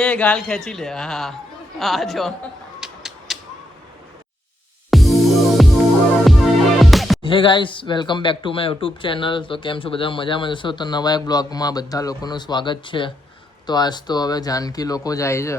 એ ગાલ ખેંચી લે. હા આ જો હે guys, welcome back to my YouTube channel. તો કેમ છો બધા? મજામાં જશો તો નવા એક બ્લોગમાં બધા લોકોનું સ્વાગત છે. તો આજ તો હવે જાનકી લોકો જાય છે,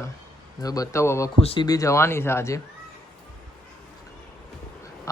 જો બતાવો. હવે ખુશી બી જવાની છે આજે,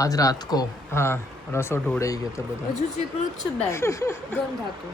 આજ રાત કો. હા, રસો ઢોળાઈ ગયો તો બધા હજુ ચીકણું જ છે બેન, ગમ થાતું.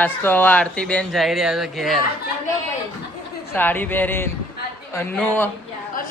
આજ તો હવે આરતી બેન જઈ રહ્યા છે ઘેર, સાડી પહેરીને. અન્નુ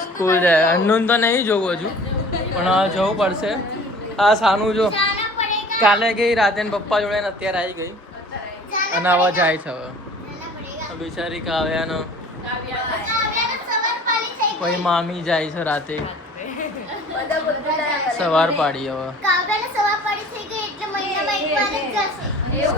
સ્કૂલ જાય. અન્નુને તો નહીં જોવું હજુ, પણ હવે જવું પડશે. આ સાનું જો કાલે ગઈ રાતે પપ્પા જોડે ને અત્યારે આવી ગઈ અને હવે જાય છે. હવે બિચારી કાવ્યાનો પછી મામી જાય છે રાતે સવાર પાડી. હવે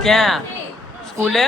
ક્યાં સ્કૂલે?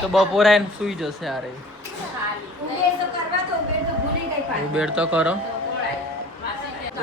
તો બપોરે એને સુઈ જશે. યાર ઉબેર તો કરો.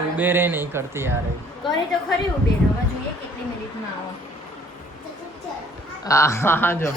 ઉબેરે નહીં કરતી યાર. કરી તો ખરી ઉબેર, હવે જોઈએ કેટલી મિનિટમાં આવો. હા જો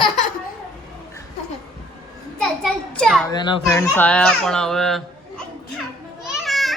કાવ્યાના ફ્રેન્ડ્સ આયા, પણ હવે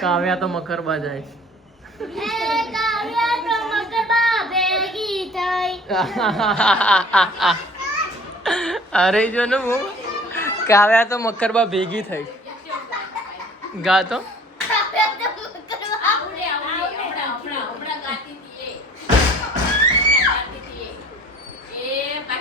કાવ્યા તો મકરબા જાય. અરે જો ને હું કાવ્યા તો મકરબા ભેગી થઈ. ગા તો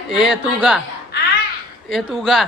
એ તું ગા, એ તું ગા.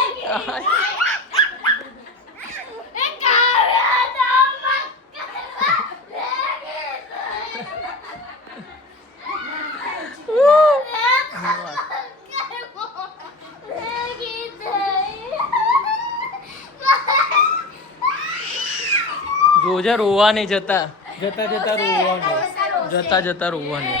જોજે રોવા નહીં. જતા જતા જતા રોવા નહીં. જતા જતા રોવા નહીં.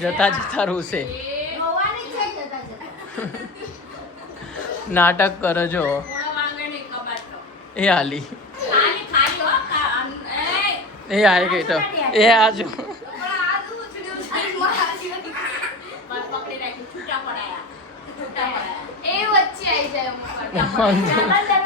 જતા જતા રોશે. નાટક કરે જો એ હાલી. એ આવી ગઈ તો એ આજો.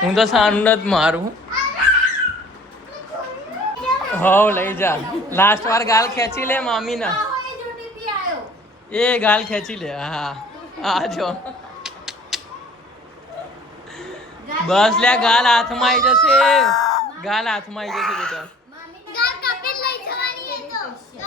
હું તો સાનું જ મારું. હવ લઈ જા. લાસ્ટ વાર ગાલ ખેંચી લે મામી ના. એ ગાલ ખેંચી લે. હા આ જો બસ લે. ગાલ હાથમાં આવી જશે. ગાલ હાથમાં આવી જશે બેટા.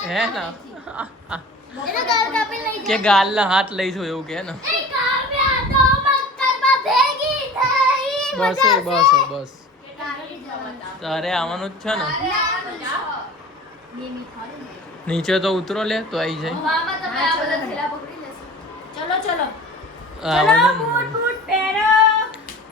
હે ના કે ગાલ ના હાથ લઈ જો એવું કે ને. બસ બસ બસ તારે આવવાનું જ છે ને. નીચે તો ઉતરો લે તો આવી જાય.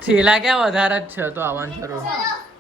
થેલા ક્યાં વધારે જ છે તો આવવાનું શરૂ.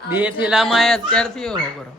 બે થેલામાં અત્યારથી કરો.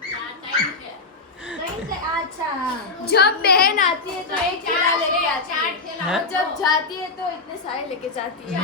जब बहन आती है तो एक थैला लेके आती है, जब जाती है तो इतने सारे लेके जाती है.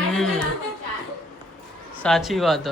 સાચી વાત.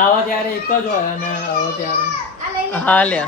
આવો ત્યારે એક જ હોય અને આવો ત્યારે હા લે.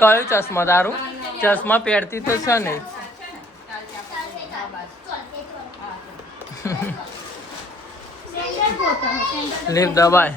કયું ચશ્મા તારું? ચશ્મા પહેરતી તો છે નહીં. લીપ દબાય.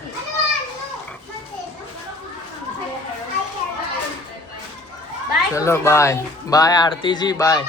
ચલો બાય બાય આરતીજી. બાય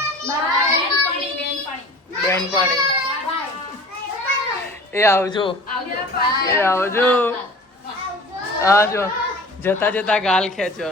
બેનપણી. એ આવજો. એ આવજો. આવજો. જતા જતા ગાલ ખેંચો.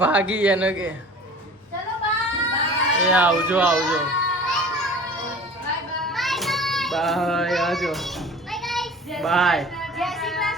ભાગી એને કે એ આવજો આવજો. બાય. આવજો. બાય.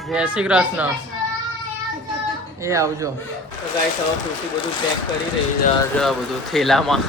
જય શ્રી કૃષ્ણ. એ આવજો. તો ગાઈસ હવે ખુશી બધું પેક કરી રહી છે. આ બધું થેલામાં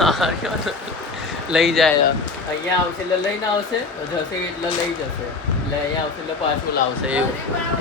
લઈ જાય. અહીંયા આવશે એટલે લઈને આવશે, જશે એટલે લઈ જશે. એટલે અહીંયા આવશે એટલે પાછું લાવશે. એવું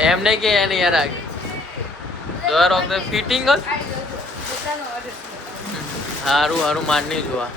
એમ નહીં કે એને યાર આગે દર વખતે ફિટિંગ જ સારું સારું માનની જોવા.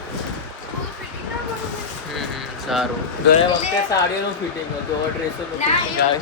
સારું. ગયા વખતે સાડીનું ફિટિંગ હતું, હવે ડ્રેસોનું ફિટિંગ આવે.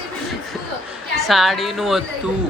સાડીનું હતું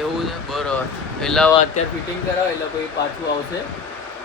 એવું છે બરોબર. એટલે હવે અત્યારે ફિટિંગ કરાવો એટલે કોઈ પાછું આવશે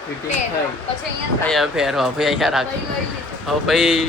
ફિટિંગ થાય અહીંયા પહેરવા ભાઈ અહીંયા રાખી હવે ભાઈ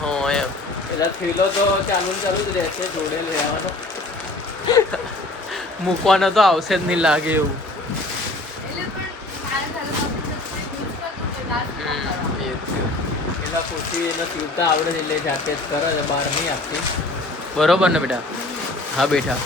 હા એમ એટલે થેલો તો ચાલુ જ રહેશે જોડે રહેવાનો મૂકવાનો તો આવશે જ નહીં લાગે એવું. એટલે ખુશી એને સીવતા આવડે છે એટલે જાતે જ કરે છે બહાર નહીં આપતી બરોબર ને બેટા? હા બેટા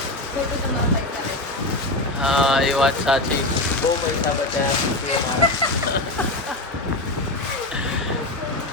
હા એ વાત સાચી બહુ પૈસા બચાવ્યા ખુશીએ મારા.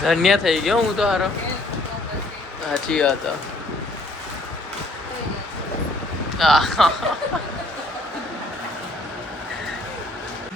ધન્ય થઈ ગયો હું તો હારો. સાચી વાત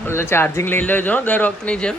એટલે ચાર્જિંગ લઈ લેજો દર વખતની જેમ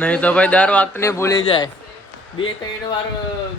નહીં તો ભાઈ દર વખતની ભૂલી જાય. 2-3 વાર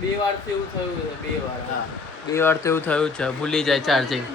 2 વાર તો એવું થયું છે 2 વાર હા 2 વાર તો એવું થયું છે ભૂલી જાય ચાર્જિંગ.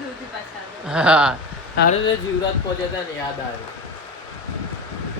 હા તારે તો જીવરાજ પહોંચ્યા હતા ને યાદ આવ્યું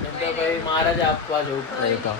એમ તો ભાઈ મારે જ આપવા જવું પડે તો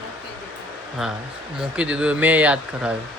હા મૂકી દીધું મેં યાદ કરાવ્યું.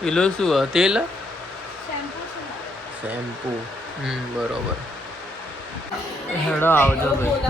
પેલું શું તેલ શેમ્પુ બરોબર. હેડો આવજો ભાઈ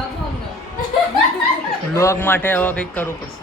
વ્લોગ માટે હવે કંઈક કરવું પડશે.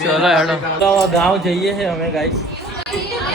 ચલો હેડો તો ગાँव જઈએ છે અમે ગાઈસ.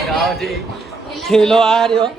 ગાँव જઈએ થેલો આ રહ્યો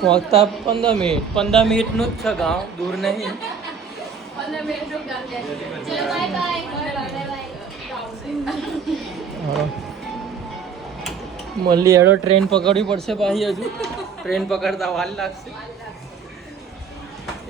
પહોંચતા 15 મિનિટનું જ છે ગાँव દૂર નહીં. મળી હેડો ટ્રેન પકડવી પડશે પાછી હજુ ટ્રેન પકડતા વાર લાગશે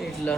એટલે